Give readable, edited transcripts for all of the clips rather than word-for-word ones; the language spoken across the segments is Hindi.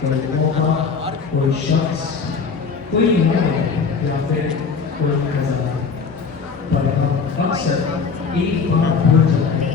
कोई मौका, कोई शख्स, कोई नाम या फिर कोई खजाना, पर हम अक्सर एक बात भूल जाते हैं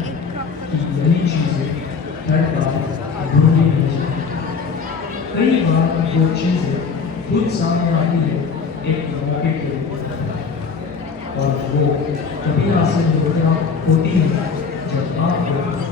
कि यही चीजें हर बार ढूंढी नहीं जाती। कई बार वो चीजें खुद सामने आती है एक मौके के लिए, और वो कभी हासिल होती है जब आप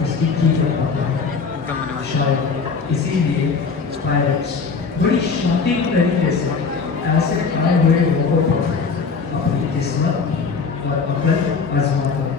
उसकी कीमत पाते हैं। शायद इसीलिए पायरेट्स बड़ी शातिर तरीके से ऐसे आए हुए लोगों पर अपनी किस्मत और अकल आजमाते हैं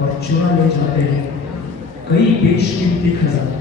और चुरा ले जाते हैं कई बेशकीमती खजाने।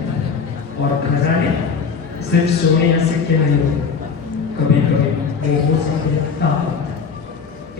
और खजाने सिर्फ सोने या सिक्के नहीं होते, कभी कभी वो हो सकते हैं ताकत,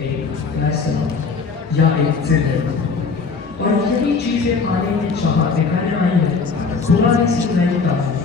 एक फैसला या एक जिंदगी। और यही चीजें पाने की चाह दिखाने आई है पुरानी सी नई कहानी।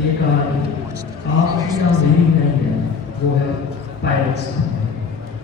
ये कहानी आपकी या मेरी नहीं है, वो है pirates.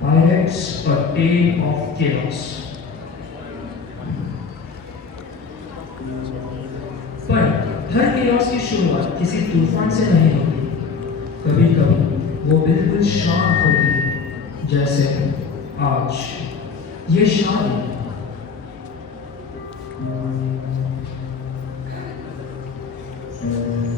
Pirates a tale of chaos. पर हर केओस की शुरुआत किसी तूफान से नहीं होती। कभी कभी वो बिल्कुल शांत होती है, जैसे आज ये शादी।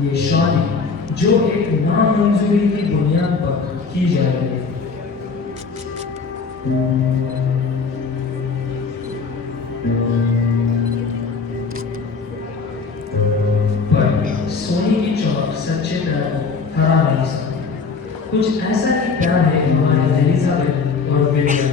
ये शादी जो एक नामंजूरी की बुनियाद पर की जा रही है। पर सोने की चौक सच्चे प्यार को हरा नहीं सकती। कुछ ऐसा ही प्यार है हमारे एलिजाबेथ और विलियम।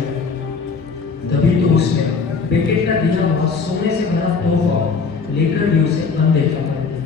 तभी तो उसने बेकेट का दिया हुआ सोने से भरा तोहफा लेकर भी उसे अनदेखा कर दिया।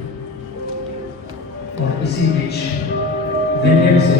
और इसी बीच विलियम से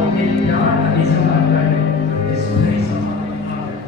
अपने प्यार का इजहार करने इस भरी सभा में आ गए।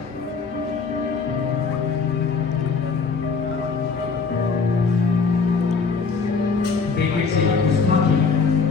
बेकेट से ये गुस्ताखी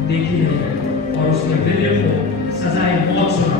देखी नहीं गई और उसने विलियम को सजाए मौत सुना।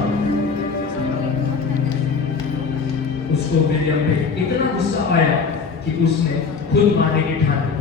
उसको विलियम पे इतना गुस्सा आया कि उसने खुद मारने की ठान ली।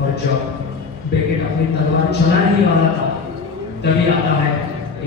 और जब बेकेट अपनी तलवार चलाने ही वाला था, तभी आता है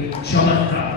एक चमत्कार।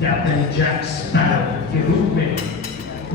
कैप्टन जैक स्पैरो के रूप में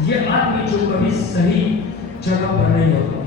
ये आदमी जो कभी सही जगह पर नहीं होता।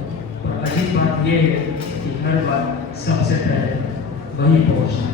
पर अजीब बात यह है कि हर बार सबसे पहले वही पहुंचना।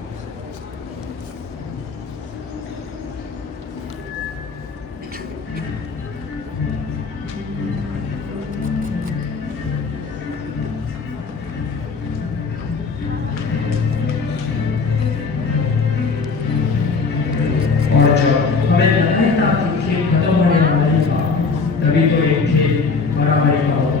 तभी तो एक खेल बराबरी का होगा।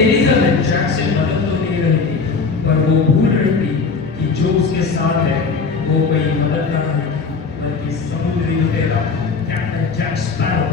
एलिजाबेथ जैक से मदद तो नहीं रही थी, पर वो भूल रही थी कि जो उसके साथ है वो कोई मदद कर रही है, बल्कि समुद्री लुटेरा कैप्टन जैक स्पैरो।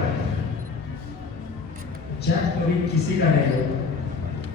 जैक कभी किसी का नहीं होता,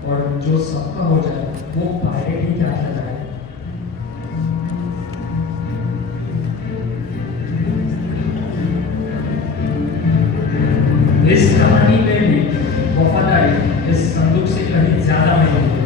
और जो सबका हो जाए वो पायरेट ही क्या कहता है। इस कहानी में भी वफादारी इस संदूक से कहीं ज्यादा नहीं है।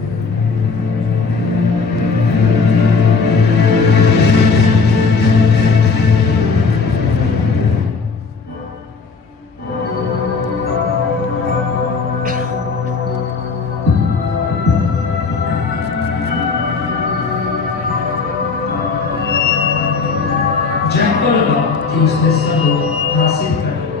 कि उसने सब हासिल कर लिया,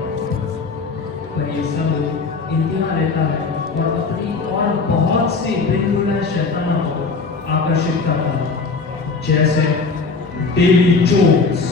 पर ये सब इम्तिहान लेता है और अपनी और बहुत सी बिनबुलाए शैतानों को आकर्षित करता है, जैसे डेवी जोन्स।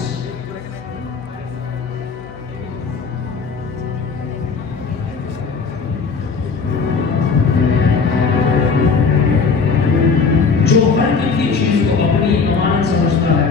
जो हर किसी चीज को अपनी अमानत समझता है,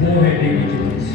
वो है डेवी जोन्स।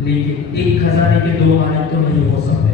लेकिन एक खजाने के दो मालिक तो नहीं हो सकते,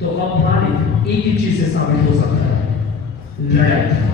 तो अब मालिक एक ही चीज से साबित हो सकता है, लड़ाई।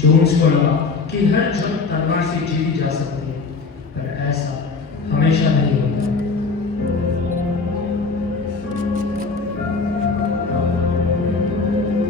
जोन्स को लगा कि हर जंग तलवार से जीती जा सकती है, पर ऐसा हमेशा नहीं होता।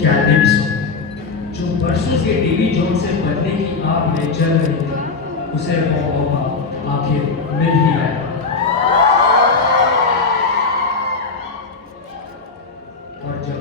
कैलिप्सो, जो बरसों से डेवी जोन्स से बदले की आग में जल रही थी, उसे वो मौका आखिर मिल ही गया। और जब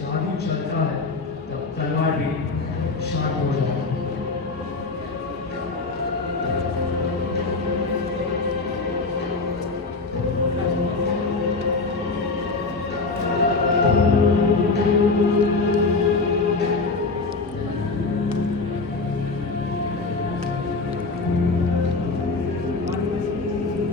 जादू चलता है, तब तलवार भी शांत हो जाता है।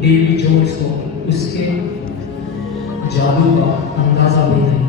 डेवी जोन्स को उसके जादू का अंदाजा भी नहीं।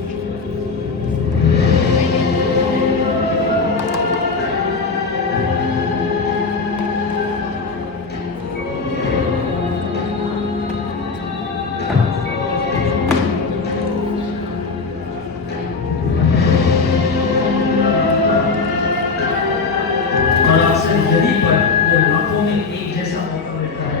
और अक्सर यही पर वो लाखों में एक जैसा मौका मिलता है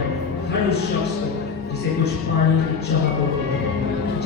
हर उस शख्स को जिसे कुछ पाने की चाहत होती है।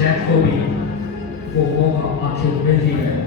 जैक को भी वो मौका आखिर मिल ही गया।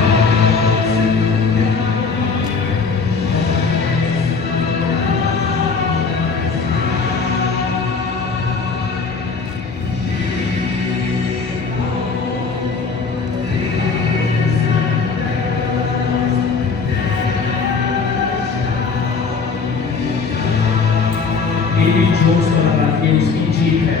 डेवी जोन्स को लगा कि उसकी जीत है,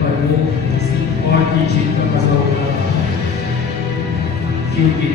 पर वो किसी और की जीत का मजा उठा रहा था, क्योंकि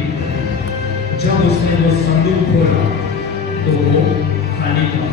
जब उसने वो संदूक खोला तो वो खाली था।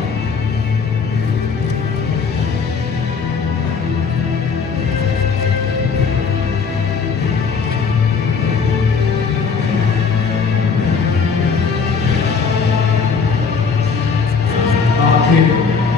आखिर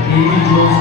डेवी जोन्स